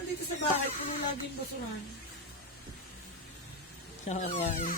nandito sa bahay, puno lagi yung basuran. Nakakain.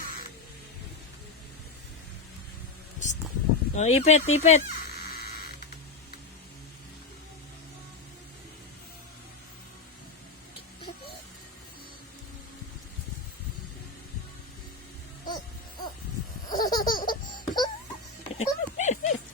Oh, ipet, ipet.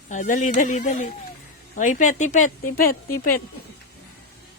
Ah, dali, dali, dali. Oh, ipet, ipet, ipet, ipet.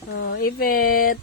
Oh, ipet.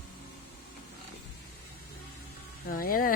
Oh, yan na.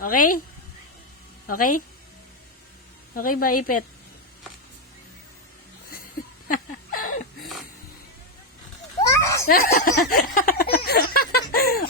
Okay? Okay? Okay ba, ipet?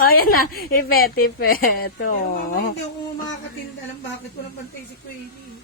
Oh, yan na. Ipet, ipet. Pero mama, Oh. hindi ako makakatinda. Alam bakit walang pantay si Queenie.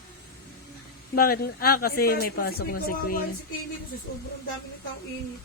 Bakit? Ah, kasi Eh, may pasok na si kawawa Queen. Si Queenie kasi sobrang dami ng tao init.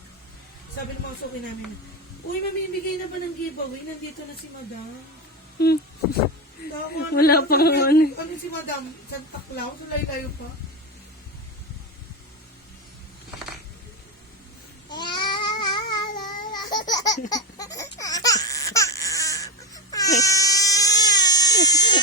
Sabi ng mga suki namin, uy, mamimigay na ba ng giveaway? Nandito na si Madam. Hmm. Wala pa naman. Ano si Madam? Santa Claus? Layo-layo pa.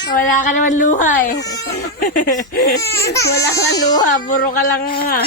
Wala ka naman luha eh. Wala ka luha, puro ka lang nga.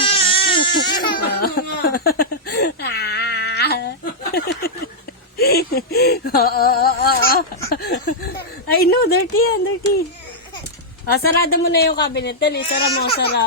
Oo. Ay no, dirty yan, dirty. Ah, sarada mo na yung cabinet. Dali, sara mo, sara.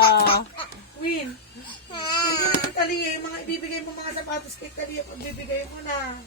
Win, hindi na Tali, yung mga ibibigay mo mga sapatos kay Tali, pagbibigay mo na.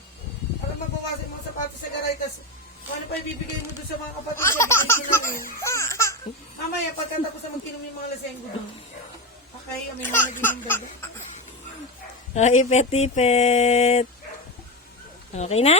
Alam mo, bawasan yung mga sapatos sa garay, tas kung ano pa ibibigay mo doon sa mga kapatid niya, bigay ko na yun. Mamaya, pagkatapos na magkinom yung mga lasenggo doon. Okay, may mga naging gaga. Oh, ipet, ipet. Okay na?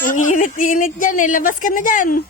Ang init-init dyan eh. Labas ka na dyan.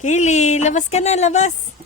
Kaylee, labas ka na, labas.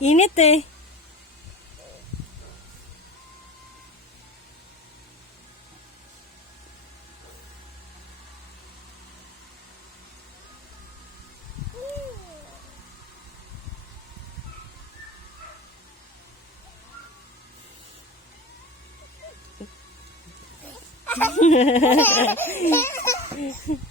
Init eh.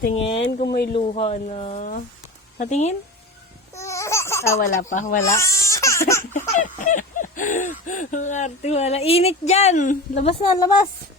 Tingin kung may luha na. Patingin? Ah, wala pa. Wala. Ang arte, wala. Init dyan. Labas na, labas.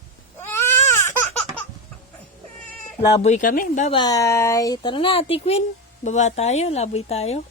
Laboy kami. Bye-bye. Tara na, Ate Queen. Baba tayo. Laboy tayo.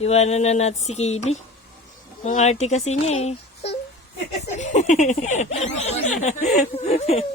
Iwanan na natin si Kaylee. Ang arte kasi niya eh.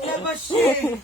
Labas siya eh.